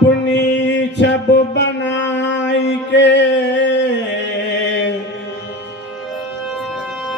अपनी छब बनाई के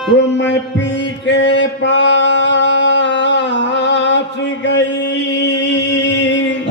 तो मैं पी के पास गई।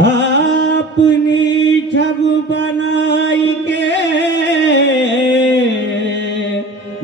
अपनी छब बनाई के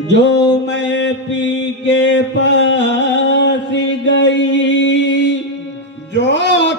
जो मैं पी के पास गई। जो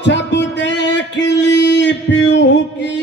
छब देख ली पीऊ की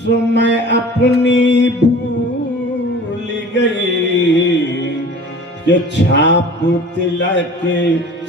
सो मैं अपनी भूल गई। ये छाप तिलक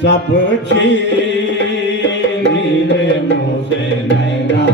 सब छीन रे मुझे नैना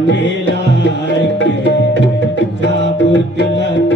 मिला के। छाप तिलक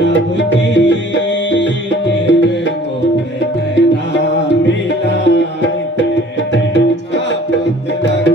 सब छीन रे मुझे नैना मिला के। छाप तिलक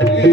रे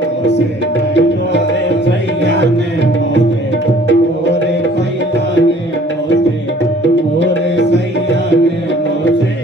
मुझे नैना सैया ने मोरे मोरे सैया ने मोरे मोरे सैया ने मोरे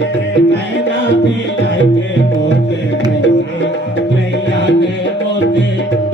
नैना मिला के। मोरे मोरे सैया ने मोरे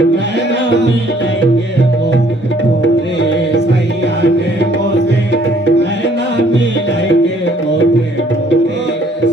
नैना मिला के। मोरे मोरे सैया ने मोरे नैना मिला के। मोरे मोरे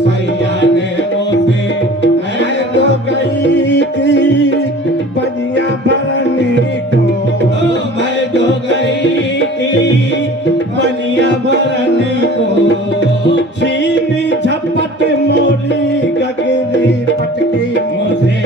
सैया ने मोरे मैं तो गई थी बनिया भरने को। मैं जो गई थी बनिया भरने को। छीन झपट मोरी गगरी पटकी मुझे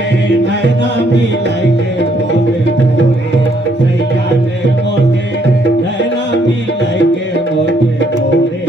नैना मिलाएंगे। मोरे मोरे सैया ने मोरे नैना मिलाएंगे। मोरे मोरे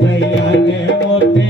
सैया ने मोरे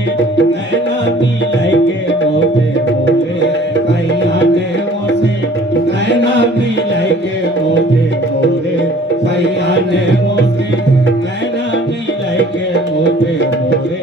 नैना मिलाएंगे। मोरे मोरे सैया ने मोरे नैना मिलाएंगे। मोरे मोरे सैया ने मोरे नैना मिलाएंगे। मोरे मोरे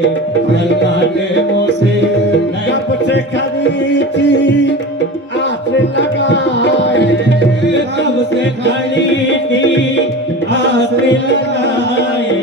सैया ने मोरे कब से खड़ी थी आस लगाए। कब से खड़ी थी आस लगाए।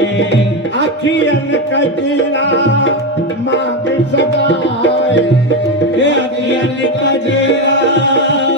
अखियन कजरा मांग सजाए। अखियन कजरा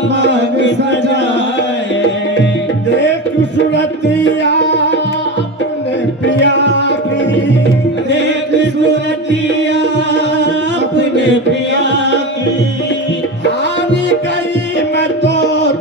मांग सजाए। देख सूरतिया अपने पिया की। देख सूरतिया अपने पिया की। हारी गई मैं तो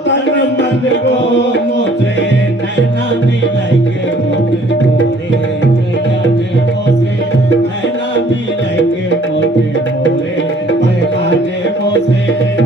तन मन को। मुझे नैना मिलाएंगे। मोरे मोरे सैया ने मोरे नैना मिलाएंगे। मोरे मोरे सैया ने मोरे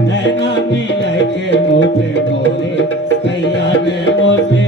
नैना मिलाएंगे। मोरे मोरे सैया ने मोरे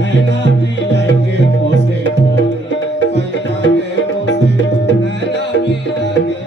नैना मिलाएंगे। मोरे मोरे सैया ने मोरे नैना मिलाएंगे।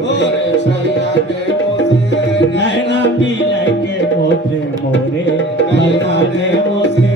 मोरे सैया ने मोरे नैना मिलाएंगे। मोरे मोरे सैया ने मोरे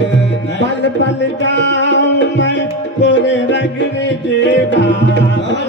बल बल जाऊं मैं तोरे रगरे जेवा।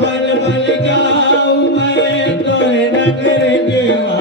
बल बल जाऊं मैं तोरे नगरे जेवा।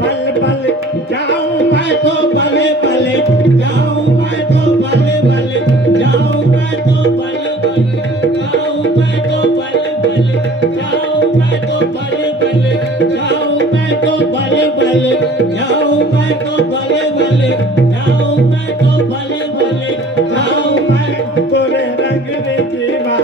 बल बल जाऊं मैं तो बले बले जाऊं मैं तो बले बले जाऊं मैं तो बले बले जाऊं मैं तो बले बले जाऊं मैं तो बले बले जाऊं मैं तो बले बले जाऊं मैं तो बले बले जाऊं मैं तो बले बले जाऊं मैं तोरे रगरे जेवा।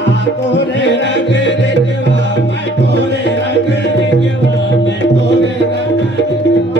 तोरे रगरे जेवा। मैं तोरे रगरे जेवा। मैं तोरे रगरे जेवा।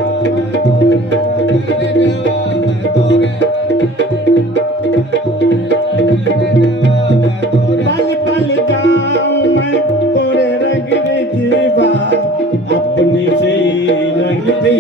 बल बल जाऊं मैं तोरे रगरे जेवा। अपनी से रंग दे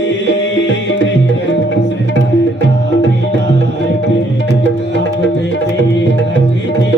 अपने से रंग दे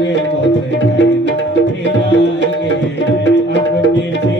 रे मोरे नैना मिलाएंगे। अपने से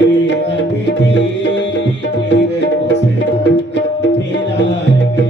रंग दे रे मोरे मिलाएंगे।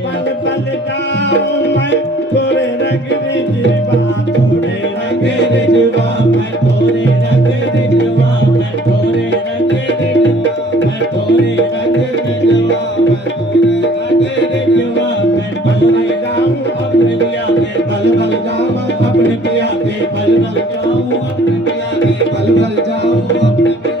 बल बल जाऊं मैं तोरे रगरे जेवा। तोरे रगरे जेवा। मैं तोरे रगरे जेवा। मैं तोरे रगरे जेवा। मैं तोरे रगरे जेवा। मैं तोरे रगरे जेवा। मैं बल बल जाऊं अपने पिया के। बल बल जाऊं अपने पिया के। बल बल जाऊं अपने पिया के। बल बल जाऊं अपने पिया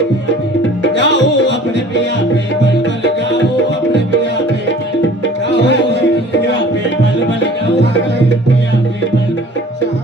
के। जाऊं पिया पे बल बल जाओ अपने पिया पे पिया पे बल बल जाओ पिया पे बल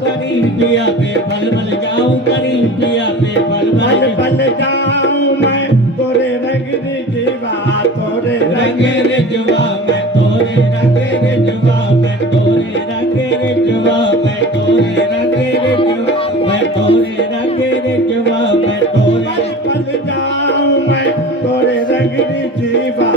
करीम पिया पे बल बल जाओ करीम पिया पे बल बल बल बल जाऊं मैं तोरे रंग रिजवा तोरे रंगे रिजवा मैं तोरे रंगे रिजवा मैं तोरे रंगे रिजवा मैं तोरे रंगे रिजवा मैं तोरे रंगे रिजवा मैं तोरे बल बल जाऊं मैं तोरे रंग रिजवा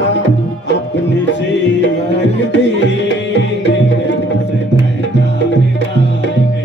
अपनी सी रंग दी मुझसे नैना मिलाएंगे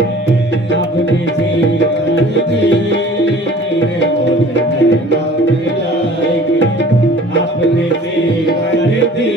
अपनी सी रंग दी मेरे मुझसे नैना मिलाएंगे अपनी सी रंग दी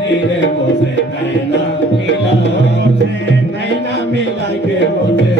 मेरे मुझसे नैना मिलाएंगे नैना मिलाएंगे मुझसे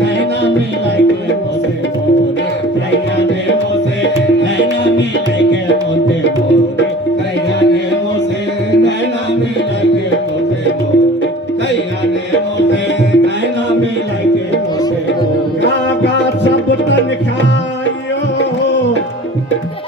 नैना मिलाएंगे मुझसे मोरे नैना ने मुझसे नैना मिलाएंगे मुझसे मोरे नैना ने मुझसे नैना मिलाएंगे मुझसे मोरे नैना ने मुझसे नैना मिलाएंगे मुझसे मोरे गागा सब तन खाइयो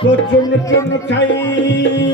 तो चुन चुन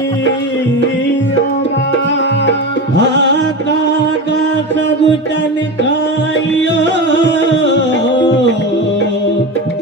खाइयो माँ गागा सब तन खाइयो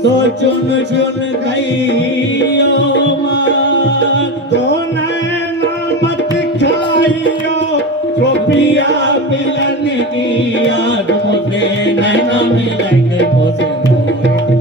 तो चुन चुन खाइयो माँ तो नैना मत खाइयो तो पिया मिलन की याद मुझे नैना मिलेंगे मुझे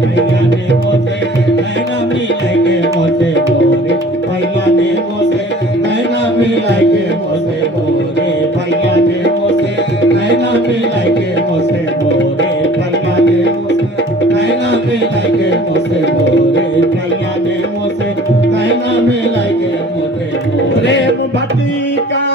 भैया ने मुझे नैना मिलेंगे मुझे बोरे भैया ने मुझे नैना मिलेंगे मुझे बोरे भैया ने मुझे नैना मिलेंगे मुझे बोरे भैया ने मुझे नैना मिलेंगे मुझे बोरे भैया ने मुझे नैना मिलेंगे मुझे बोरे प्रेम भट्टी का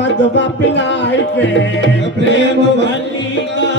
मधवा पिलाई के प्रेम भली का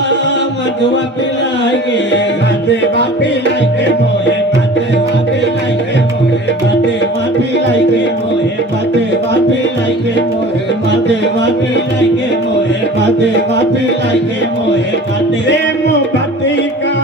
मधुआ पिलाएंगे मधवा पिलाई के मोहे मधुआ पिलाएंगे मोहे मधुआ पिलाएंगे मोहे मधुआ पिलाएंगे मोहे मधुआ पिलाएंगे मोहे मधुआ पिलाएंगे मोहे प्रेम भट्टी का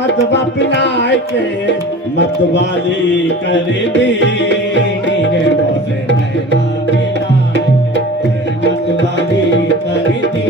मधवा पिलाई के मतवाली कर दी मेरे मोसे नैना मिलाएंगे मतवाली कर दी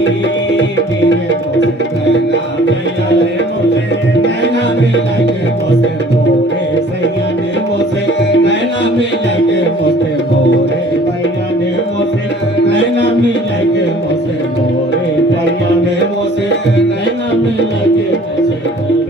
मेरे मोसे नैना मिलाए मोसे नैना मिलाएंगे मोसे मोरे सैया ने मोसे नैना मिलाएंगे मोसे मोरे भैया ने मोसे नैना मिलाएंगे मोसे मोरे भैया ने मोसे नैना मिलाएंगे मोसे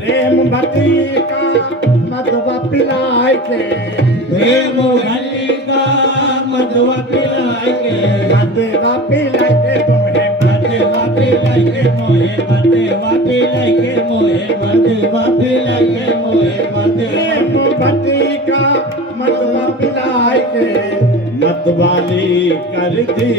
प्रेम भट्टी का मधवा पिलाई के प्रेम भली का मधुआ पिलाएंगे मधवा पिलाई के मोहे मधुआ पिलाएंगे मोहे मधुआ पिलाएंगे मोहे मधुआ पिलाएंगे मोहे प्रेम मधुआ भट्टी का मधवा पिलाई के मतवाली कर दी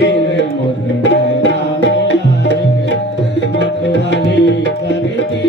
मेरे मोहे नैना मिलाएंगे मतवाली कर दी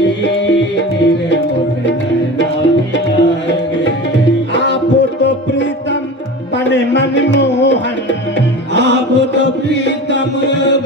मेरे मोहे नैना मिलाएंगे आप तो प्रीतम बने मनमोहन आप तो प्रीतम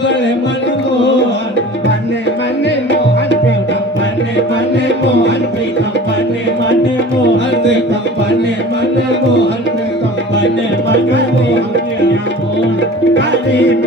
बड़े मनमोहन बने मनमोहन प्रीतम बने बने मोहन प्रीतम बने बने मोहन प्रीतम बने बने मोहन प्रीतम बने बने मोहन करीम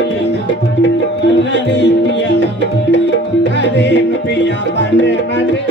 करीम पिया बने बने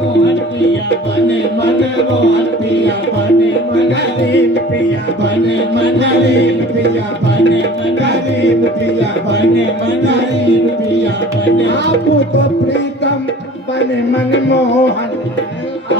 मोहन पिया बने बने मोहन पिया बने करीम पिया बने करीम पिया बने करीम पिया बने करीम पिया बने आप तो प्रीतम बने मनमोहन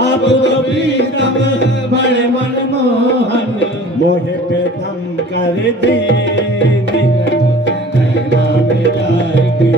आप तो प्रीतम बड़े मनमोहन मोहे पे थम कर दी नैना मिलाएंगे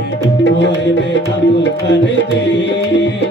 मोहे में हम कर दे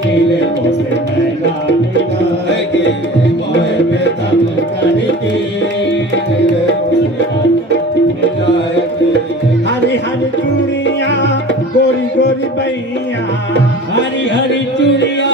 नीले मोसे नैना मिलाएंगे मोहे में हम कर दे नीले मोसे मिलाएंगे हरी हरी चूड़िया गोरी गोरी बैया हरी हरी चूड़िया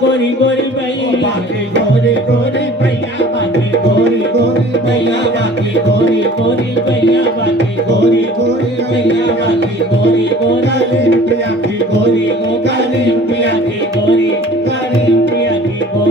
गोरी गोरी भैया बाकी गोरी गोरी बैया बाकी गोरी गोरी भैया बाकी गोरी गोरी भैया बाकी गोरी गोरी भैया बाकी गोरी गोरी पिया की गोरी गो काली पिया की गोरी काली पिया की गोरी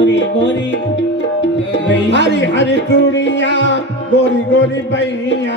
गोरी गोरी भैया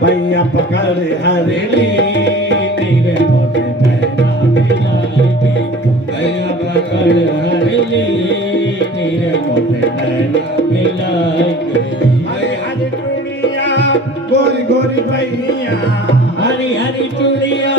भैया पकड़ हरेली नीरे मोटे नैना मिलाए के भैया पकड़ हरेली नीरे मोटे नैना मिलाए के हरी हरी चूड़िया गोरी गोरी भैया हरी हरी चूड़िया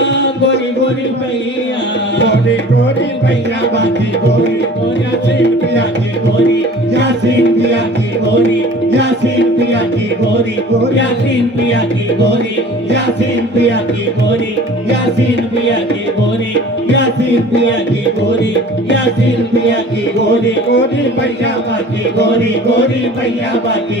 गोरी गोरी भैया गोरी गोरी भैया बाकी गोरी यासीन पिया की गोरी यासीन पिया की गोरी यासीन पिया की गोरी यासीन पिया की गोरी यासीन पिया की गोरी यासीन पिया की गोरी यासीन पिया की गोरी यासीन पिया की गोरी गोरी भैया बाकी गोरी गोरी भैया बाकी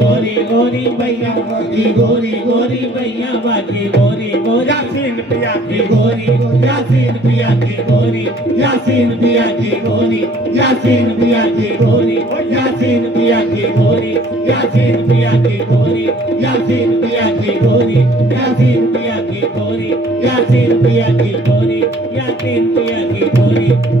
गोरी गोरी भैया बाकी गोरी गोरी भैया बाकी गोरी गोरी यासीन पिया की गोरी यासीन पिया की गोरी यासीन पिया की गोरी यासीन पिया की गोरी यासीन पिया की गोरी यासीन पिया की गोरी यासीन पिया की गोरी यासीन पिया की गोरी यासीन पिया की गोरी यासीन पिया की गोरी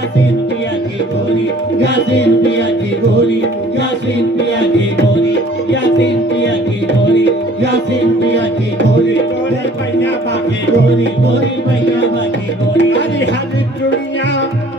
यासीन पिया की गोरी यासीन पिया की गोरी यासीन पिया की गोरी यासीन पिया की गोरी यासीन पिया की गोरी गोरी भैया बाकी गोरी गोरी भैया बाकी गोरी हरी हरी चूड़िया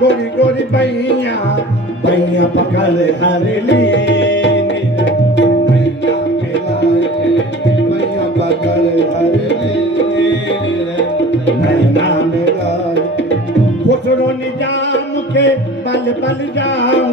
गोरी गोरी भैया भैया पकड़ हरेली भैया पकड़ नैना मेरा खुसरो निजाम के बल बल जाऊं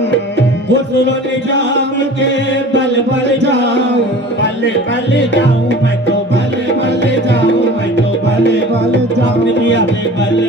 खुसरो निजाम के बल बल जाऊं बल बल जाऊं मैं तो बल बल जाऊं मैं तो बल बल जाऊं पिया पे बल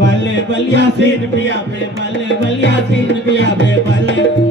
बल बल यासीन पिया पे बल बल यासीन पिया पे बल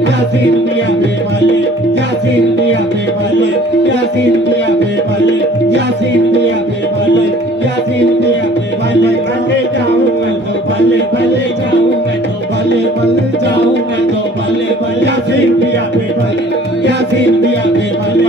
यासीन पिया पे बल यासीन पिया पे बल यासीन पिया पे बल यासीन पिया पे बल यासीन पिया पे बल बल जाऊं मैं तो बल बल जाऊं मैं तो बल बल जाऊं मैं तो बल बल यासीन पिया पे बल यासीन पिया पे बल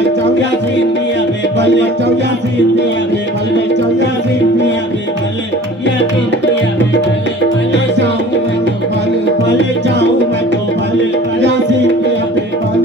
यासीन पिया पे बल यासीन पिया पे बल यासीन पिया पे बल यासीन पिया पे बल बल जाऊं मैं तो बल बल जाऊं मैं तो बल यासीन पिया पे बल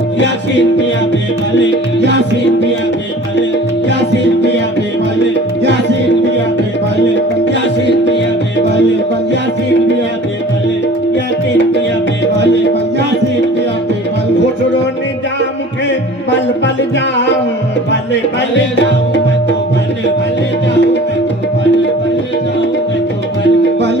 यासीन पिया पे बल यासीन पिया पे बल यासीन पिया पे बल यासीन पिया पे बल यासीन पिया पे बल यासीन पिया पे बल यासीन पिया पे बल यासीन पिया पे बल खुसरो निजाम के बल बल जाऊं बल बल जाऊं मैं तो बल बल जाऊं मैं तो बल बल जाऊं मैं तो बल बल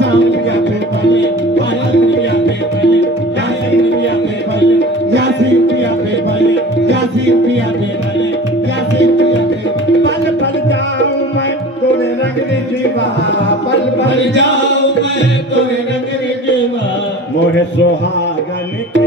जाऊं पिया पे बल पिया पे बल यासीन पिया पे बल यासीन पिया पे बल यासीन पिया पे बल यासीन पिया पे बल बल जाऊं मैं तोरे रंगली जीवा बल बल बल जाऊं मैं तोरे नगरी जीवा मोहे सुहागन की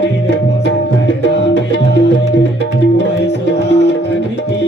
नीरे मोसे नैना मिलाए मोहे सुहागन की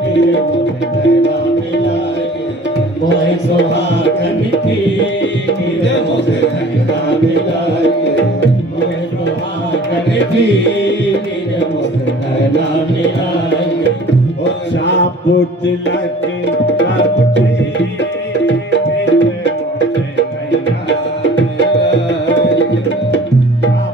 नीरे मोसे नैना मिलाए मोहे सुहागन की नीरे मोसे नैना मिलाए मोहे सुहागन की नीरे मोसे नैना मिलाए सापुत लगे